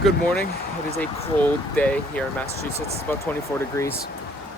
Good morning. It is a cold day here in Massachusetts. It's about 24 degrees,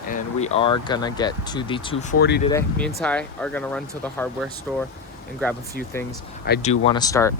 and we are gonna get to the 240 today. Me and Ty are gonna run to the hardware store and grab a few things. I do want to start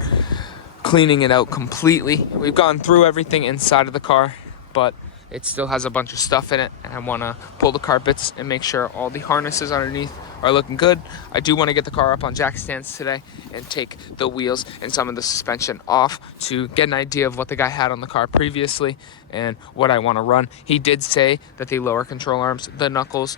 cleaning it out completely. We've gone through everything inside of the car, but it still has a bunch of stuff in it, and I want to pull the carpets and make sure all the harnesses underneath are looking good. I do want to get the car up on jack stands today and take the wheels and some of the suspension off to get an idea of what the guy had on the car previously and what I want to run. He did say that the lower control arms, the knuckles,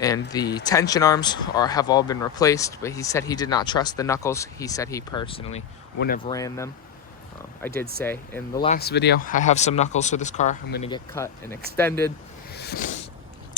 and the tension arms have all been replaced, but he said he did not trust the knuckles. He said he personally wouldn't have ran them. I did say in the last video I have some knuckles for this car. I'm going to get cut and extended.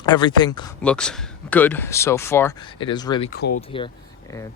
Everything looks good so far. It is really cold here, and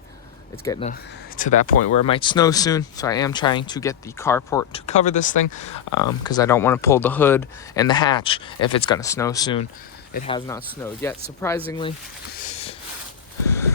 it's getting to that point where it might snow soon, so I am trying to get the carport to cover this thing because I don't want to pull the hood and the hatch if it's going to snow soon. It has not snowed yet, surprisingly.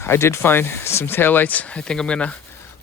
I did find some taillights I think I'm going to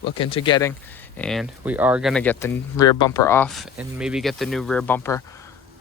look into getting, and we are going to get the rear bumper off and maybe get the new rear bumper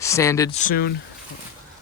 sanded soon.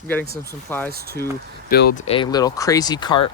I'm getting some supplies to build a little crazy cart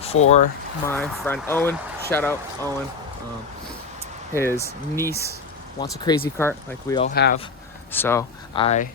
for my friend Owen. Shout out Owen. His niece wants a crazy cart like we all have, so I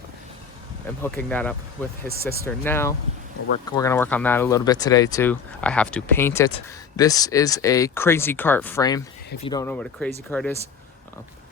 am hooking that up with his sister now. We're gonna work on that a little bit today too. I have to paint it. This is a crazy cart frame. If you don't know what a crazy cart is,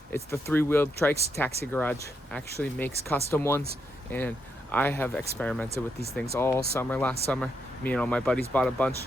it's the three-wheeled Trikes. Taxi Garage actually makes custom ones, and I have experimented with these things all summer. Last summer, me and all my buddies bought a bunch.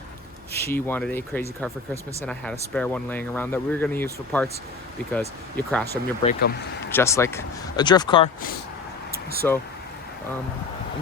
She wanted a crazy car for Christmas, and I had a spare one laying around that we were going to use for parts because you crash them, you break them, just like a drift car. So I'm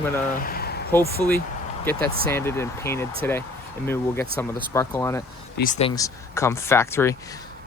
going to hopefully get that sanded and painted today, and maybe we'll get some of the sparkle on it. These things come factory,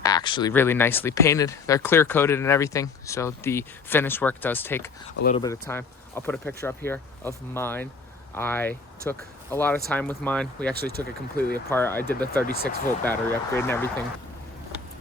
actually really nicely painted. They're clear coated and everything, so the finish work does take a little bit of time. I'll put a picture up here of mine. I took a lot of time with mine. We actually took it completely apart. I did the 36-volt battery upgrade and everything.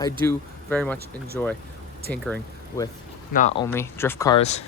I do very much enjoy tinkering with not only drift cars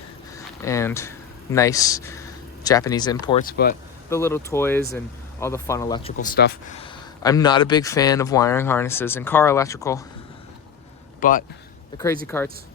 and nice Japanese imports, but the little toys and all the fun electrical stuff. I'm not a big fan of wiring harnesses and car electrical, but the crazy carts,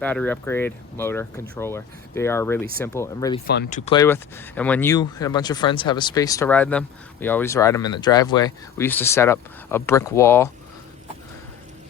battery upgrade, motor, controller, they are really simple and really fun to play with. And when you and a bunch of friends have a space to ride them, we always ride them in the driveway. We used to set up a brick wall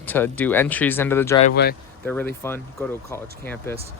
to do entries into the driveway. They're really fun. Go to a college campus.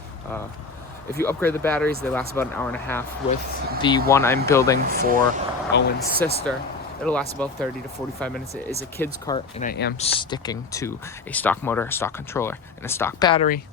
If you upgrade the batteries, they last about an hour and a half. With the one I'm building for Owen's sister, it'll last about 30 to 45 minutes. It is a kid's cart, and I am sticking to a stock motor, a stock controller, and a stock battery.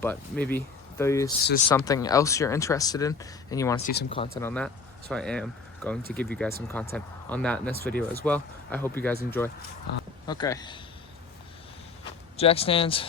But maybe this is something else you're interested in, and you want to see some content on that. So I am going to give you guys some content on that in this video as well. I hope you guys enjoy. Okay. Jack stands.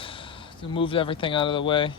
Moved everything out of the way.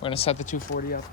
We're gonna set the 240 up.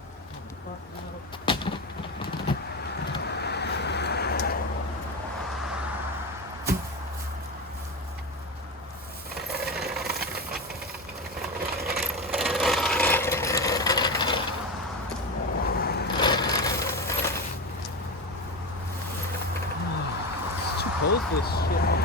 It's too cold for this shit.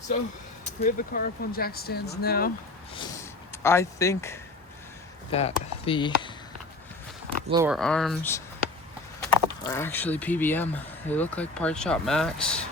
So, we have the car up on jack stands now. I think that the lower arms are actually PBM. They look like Part Shop Max.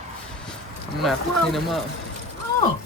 I'm gonna have to clean them up. Oh.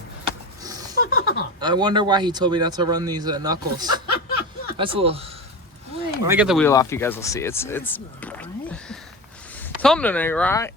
I wonder why he told me not to run these knuckles. That's a little... When I get the wheel off, you guys will see. It's something ain't right.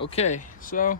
Okay, so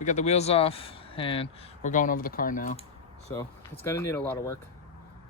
we got the wheels off, and we're going over the car now. So it's gonna need a lot of work.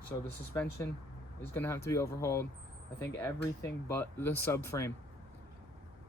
So the suspension is gonna have to be overhauled. I think everything but the subframe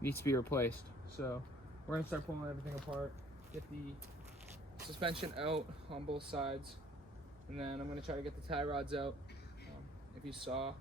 needs to be replaced. So we're gonna start pulling everything apart, get the suspension out on both sides, and then I'm gonna try to get the tie rods out. If you saw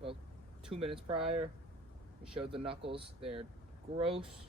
about 2 minutes prior, we showed the knuckles. They're gross.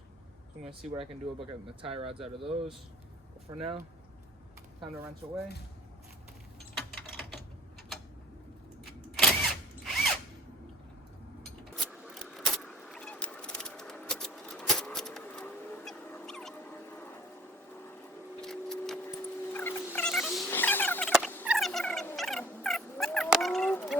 I'm gonna see what I can do about getting the tie rods out of those. But for now, time to wrench away.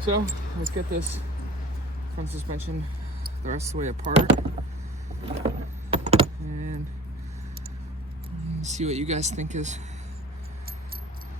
So let's get this front suspension the rest of the way apart and see what you guys think is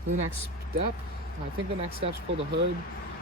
the next step. I think the next step's pull the hood,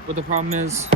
but the problem is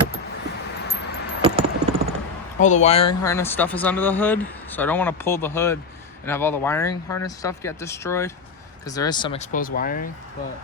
all the wiring harness stuff is under the hood, so I don't want to pull the hood and have all the wiring harness stuff get destroyed because there is some exposed wiring, but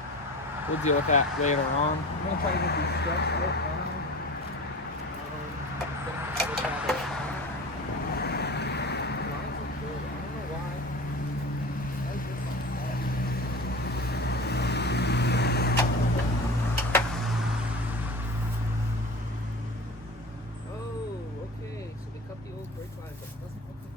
we'll deal with that later on. I'm gonna try to get these struts out now.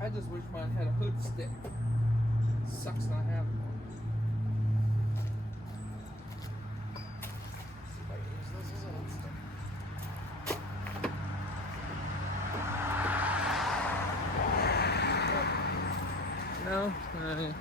I just wish mine had a hood stick. Sucks not having one. See if I can use those as a hood stick. Now, I'm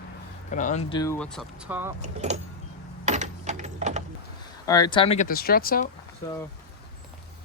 gonna undo what's up top. Alright, time to get the struts out. So,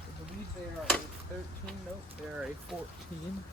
I believe they are a 13, nope, they're a 14.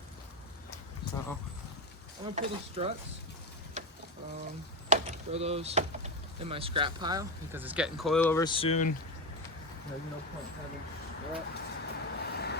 So, I'm gonna pull the struts, throw those in my scrap pile because it's getting coilovers soon. There's no point having struts.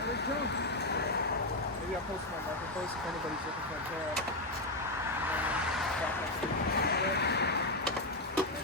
There we go. Maybe I'll post my marketplace if anybody's looking for a pair.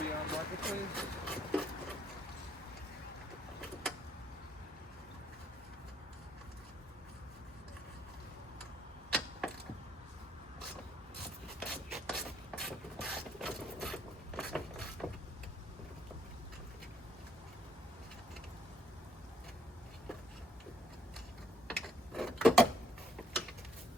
Maybe on marketplace.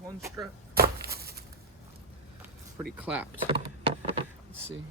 One strut. Pretty clapped. Let's see.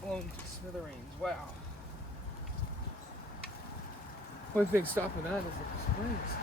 Blown to smithereens. Wow. Only big stopping that is the springs.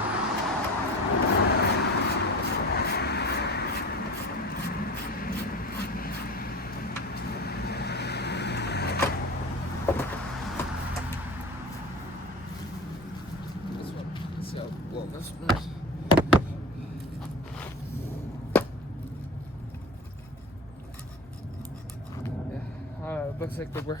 Looks like they were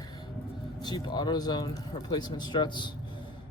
cheap AutoZone replacement struts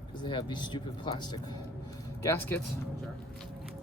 because they have these stupid plastic gaskets, which are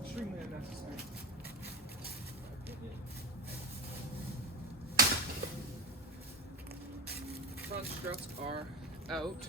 extremely unnecessary. Front struts are out,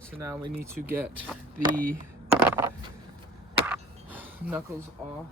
so So now we need to get the knuckles off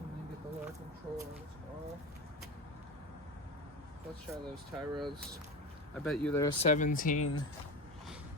and then get the lower controllers off. Let's try those tie rods. I bet you they're 17,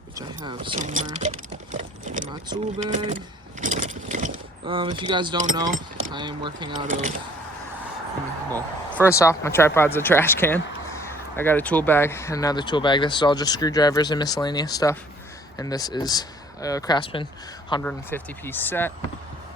which I have somewhere in my tool bag. If you guys don't know, I am working out of, well, first off, my tripod's a trash can. I got a tool bag, another tool bag. This is all just screwdrivers and miscellaneous stuff. And this is a Craftsman 150-piece set.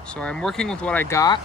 So I'm working with what I got.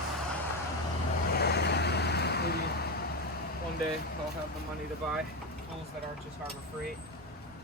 Maybe one day I'll have the money to buy tools that aren't just Harbor Freight.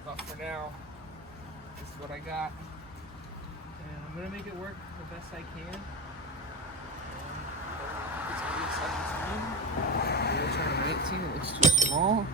But for now, this is what I got. And I'm gonna make it work the best I can. It's gonna be 17. I'm gonna turn 18, it looks too small.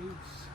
Loose.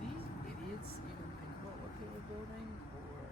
These idiots even think about what they were building, or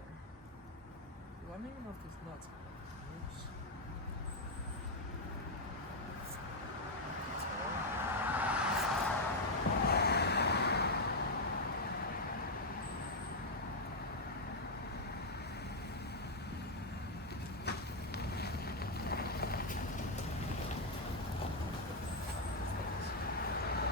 I don't even know if this nut's loose.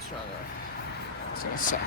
Stronger. It's gonna suck.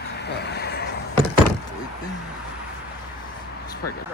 It's pretty good. I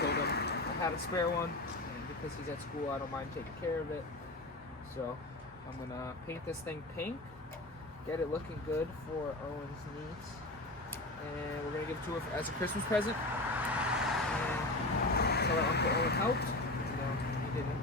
told him I had a spare one, and because he's at school, I don't mind taking care of it. So I'm gonna paint this thing pink, get it looking good for Owen's niece, and we're gonna give it to her as a Christmas present. And tell her Uncle Owen helped. No, he didn't.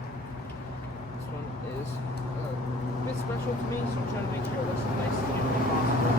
This one is a bit special to me, so I'm trying to make sure it looks as nice as humanly possible.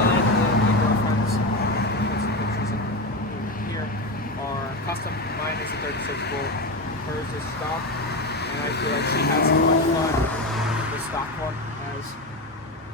Mine and my girlfriend's, put some pictures in here, are custom. Mine is a 36 volt, hers is stock, and I feel like she has as much fun with the stock one as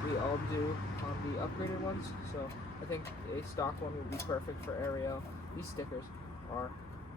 we all do on the upgraded ones. So I think a stock one would be perfect for Ariel. These stickers are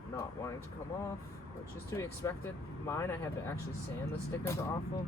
not wanting to come off, which is to be expected. Mine I had to actually sand the stickers off of,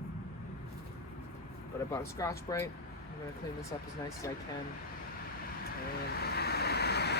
but I bought a Scotch-Brite. I'm going to clean this up as nice as I can and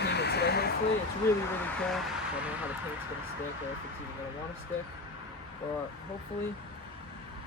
paint it today hopefully. It's really, really cool. I don't know how the paint's going to stick or if it's even going to want to stick, but hopefully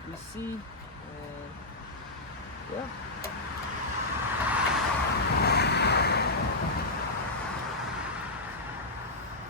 we see, and yeah.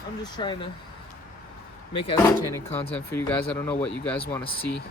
I'm just trying to make entertaining content for you guys. I don't know what you guys want to see.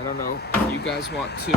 I don't know if you guys want to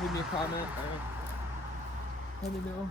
leave me a comment. Let me know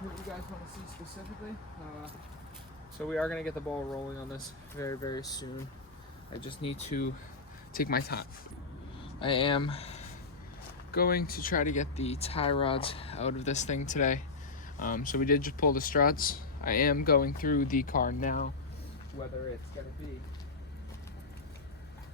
what you guys want to see specifically. So we are going to get the ball rolling on this very, very soon. I just need to take my time. I am going to try to get the tie rods out of this thing today. So we did just pull the struts. I am going through the car now, whether it's going to be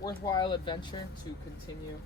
worthwhile adventure to continue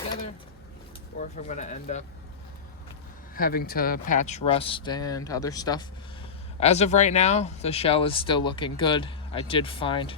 together, or if I'm going to end up having to patch rust and other stuff. As of right now, the shell is still looking good. I did find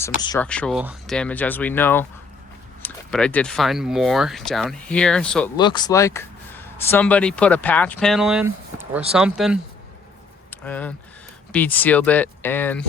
some structural damage, as we know. But I did find more down here. So it looks like somebody put a patch panel in or something. And bead sealed it and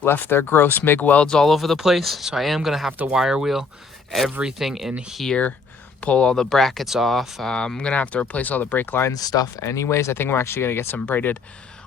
left their gross MIG welds all over the place. So I am going to have to wire wheel everything in here, pull all the brackets off. I'm going to have to replace all the brake lines stuff anyways. I think I'm actually going to get some braided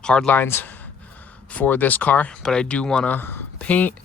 hard lines for this car, but I do want to paint,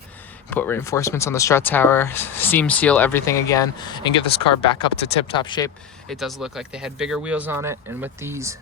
put reinforcements on the strut tower, seam seal everything again, and get this car back up to tip-top shape. It does look like they had bigger wheels on it, and with these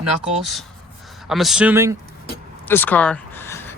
knuckles, I'm assuming this car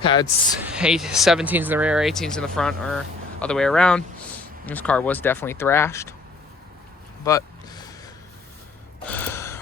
had 17s in the rear, 18s in the front, or other way around. This car was definitely thrashed, but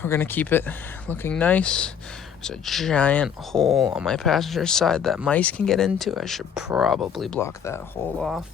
we're gonna keep it looking nice. There's a giant hole on my passenger side that mice can get into. I should probably block that hole off.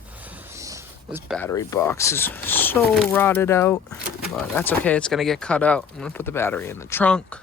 This battery box is so rotted out, but that's okay. It's gonna get cut out. I'm gonna put the battery in the trunk.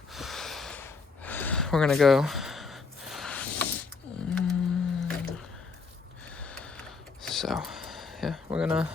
We're gonna go. So, yeah, we're gonna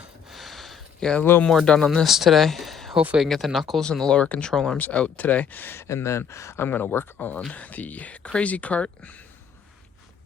get a little more done on this today. Hopefully I can get the knuckles and the lower control arms out today. And then I'm going to work on the crazy cart.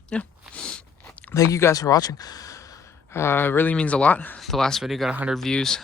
Yeah. Thank you guys for watching. It really means a lot. The last video got 100 views.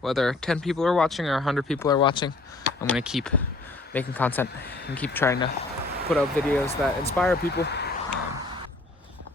Whether 10 people are watching or 100 people are watching, I'm going to keep making content and keep trying to put out videos that inspire people.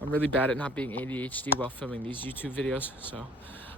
I'm really bad at not being ADHD while filming these YouTube videos, so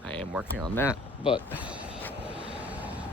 I am working on that. But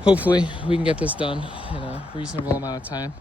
hopefully we can get this done in a reasonable amount of time.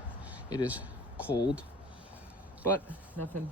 It is cold, but nothing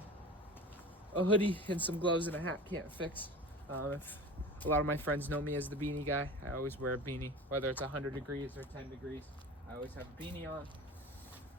a hoodie and some gloves and a hat can't fix. If a lot of my friends know me as the beanie guy, I always wear a beanie, whether it's 100 degrees or 10 degrees. I always have a beanie on.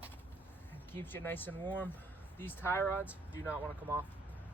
It keeps you nice and warm. These tie rods do not want to come off.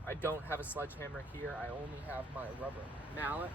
I don't have a sledgehammer here. I only have my rubber mallet.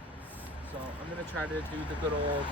So I'm gonna try to do the good old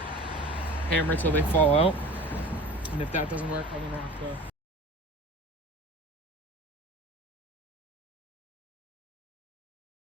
hammer till they fall out. And if that doesn't work, I'm gonna have to.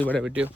What I would do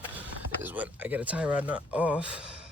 is when I get a tie rod nut off,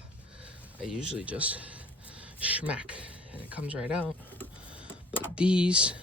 I usually just smack and it comes right out. But these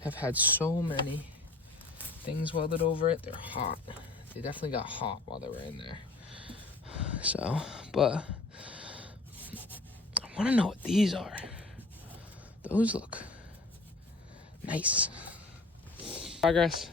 have had so many things welded over it. They're hot. They definitely got hot while they were in there. So, but I want to know what these are. Those look nice. Progress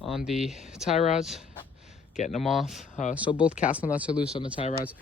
on the tie rods, getting them off. So both castle nuts are loose on the tie rods,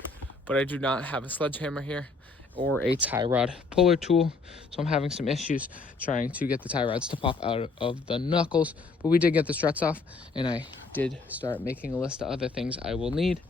but I do not have a sledgehammer here or a tie rod puller tool, so I'm having some issues trying to get the tie rods to pop out of the knuckles. But we did get the struts off, and I did start making a list of other things I will need.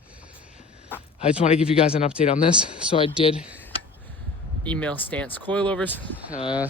I just want to give you guys an update on this. So I did email Stance Coilovers,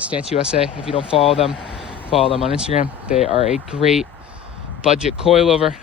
Stance USA. If you don't follow them on Instagram. They are a great budget coilover.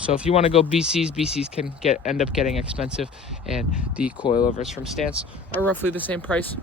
So if you want to go BCs can end up getting expensive, and the coilovers from Stance are roughly the same price.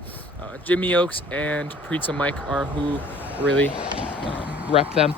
Jimmy Oaks and Pizza Mike are who really rep them.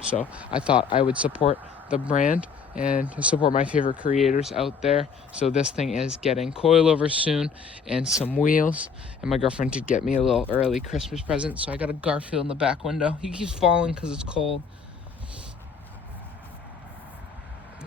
So I thought I would support the brand and support my favorite creators out there. So this thing is getting coilovers soon and some wheels. And my girlfriend did get me a little early Christmas present, so I got a Garfield in the back window. He keeps falling because it's cold.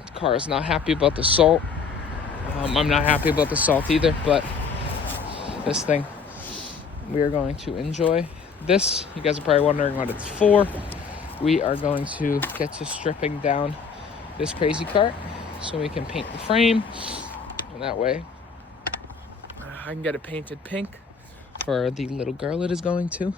The car is not happy about the salt. I'm not happy about the salt either, but this thing, we are going to enjoy this. You guys are probably wondering what it's for. We are going to get to stripping down this crazy cart so we can paint the frame, and that way I can get it painted pink for the little girl it is going to.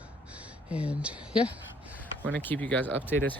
And yeah, I'm gonna keep you guys updated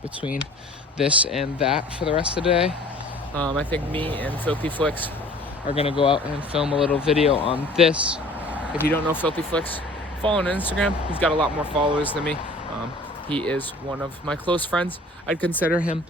between this and that for the rest of the day. I think me and Filthy Flicks are gonna go out and film a little video on this. If you don't know Filthy Flicks, follow him on Instagram. He's got a lot more followers than me. He is one of my close friends. I'd consider him.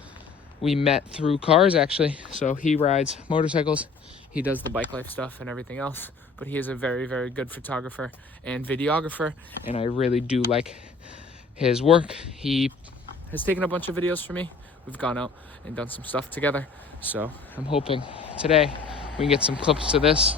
We met through cars, actually. So he rides motorcycles. He does the bike life stuff and everything else. But he is a very, very good photographer and videographer. And I really do like his work. He has taken a bunch of videos for me we've gone out and done some stuff together. So I'm hoping today we can get some clips to this,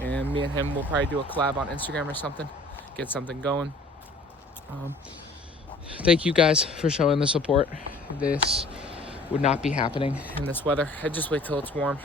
and me and him will probably do a collab on Instagram or something, get something going. Thank you guys for showing the support. This would not be happening in this weather. I'd just wait till it's warm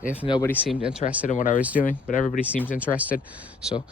if nobody seemed interested in what I was doing, but everybody seems interested. So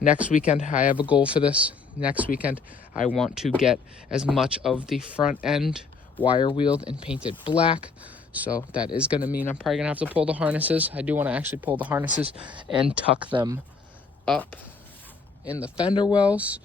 next weekend I have a goal for this. Next weekend I want to get as much of the front end wire wheeled and painted black. So that is going to mean I'm probably going to have to pull the harnesses. I do want to actually pull the harnesses and tuck them up in the fender wells,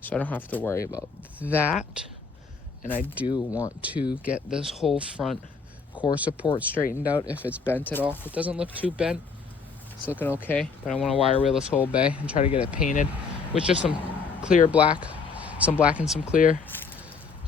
so I don't have to worry about that. And I do want to get this whole front core support straightened out if it's bent at all. It doesn't look too bent. It's looking okay, but I want to wire wheel this whole bay and try to get it painted with just some clear black, some black and some clear.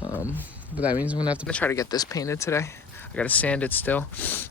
But that means I'm gonna have to try to get this painted today. I gotta sand it still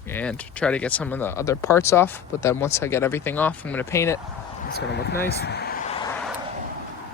and try to get some of the other parts off. But then once I get everything off, I'm gonna paint it. It's gonna look nice.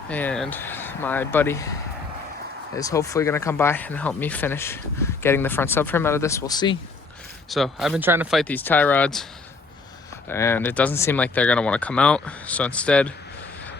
And my buddy is hopefully gonna come by and help me finish getting the front subframe out of this. We'll see. So I've been trying to fight these tie rods, and it doesn't seem like they're gonna want to come out. So instead,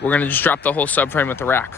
we're gonna just drop the whole subframe with the rack,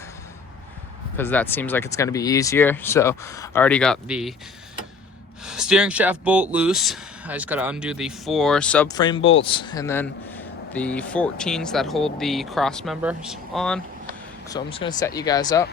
because that seems like it's gonna be easier. So I already got the steering shaft bolt loose. I just gotta undo the 4 subframe bolts and then the 14s that hold the cross members on. So I'm just gonna set you guys up.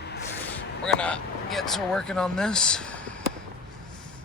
We're gonna get to working on this.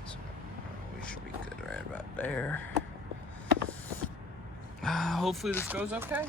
So we should be good right about there. Hopefully this goes okay. I'll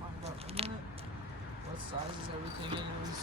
find out in a minute what sizes everything is.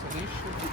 So these should be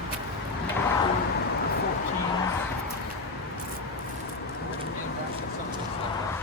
14s. We're gonna be investing something about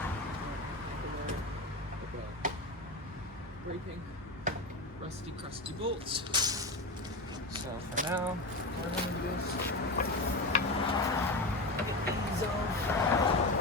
breaking rusty, crusty bolts. So for now, what I'm gonna do is get these off.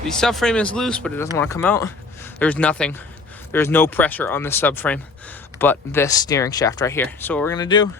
The subframe is loose, but it doesn't want to come out. There's no pressure on the subframe but this steering shaft right here. So what we're gonna do,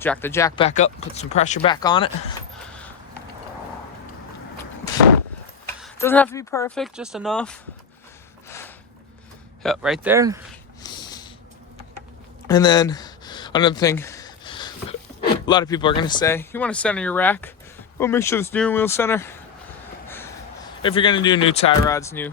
jack the jack back up, put some pressure back on it. Doesn't have to be perfect, just enough. Yep, right there. And then another thing, a lot of people are gonna say, you wanna center your rack? Well, make sure the steering wheel's center. If you're gonna do new tie rods, new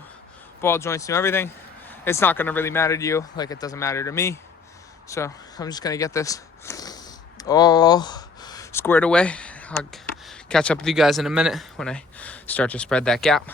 ball joints, new everything, it's not gonna really matter to you like it doesn't matter to me. So I'm just gonna get this all squared away. I'll catch up with you guys in a minute when I start to spread that gap.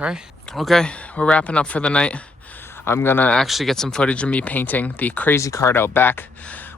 All right, okay, we're wrapping up for the night. I'm gonna actually get some footage of me painting the crazy cart out back.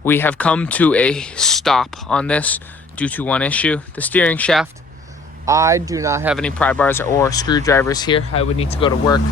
We have come to a stop on this due to one issue, the steering shaft. I do not have any pry bars or screwdrivers here. I would need to go to work,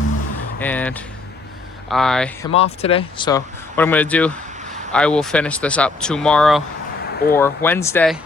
and I am off today. So what I'm gonna do, I will finish this up tomorrow or Wednesday,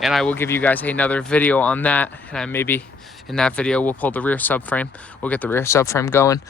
and I will give you guys another video on that. And maybe in that video, we'll pull the rear subframe. We'll get the rear subframe going.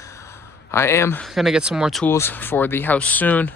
I am gonna get some more tools for the house soon.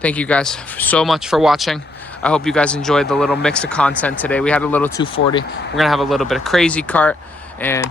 Thank you guys so much for watching. I hope you guys enjoyed the little mix of content today. We had a little 240. We're gonna have a little bit of crazy kart, and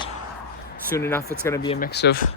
soon enough it's gonna be a mix of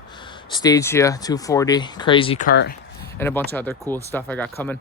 Stagia 240, crazy kart, and a bunch of other cool stuff I got coming.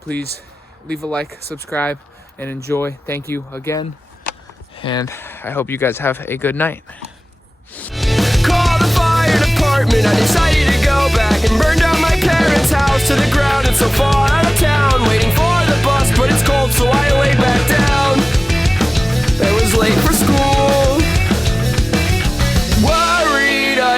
Please leave a like, subscribe, and enjoy. Thank you again, and I hope you guys have a good night.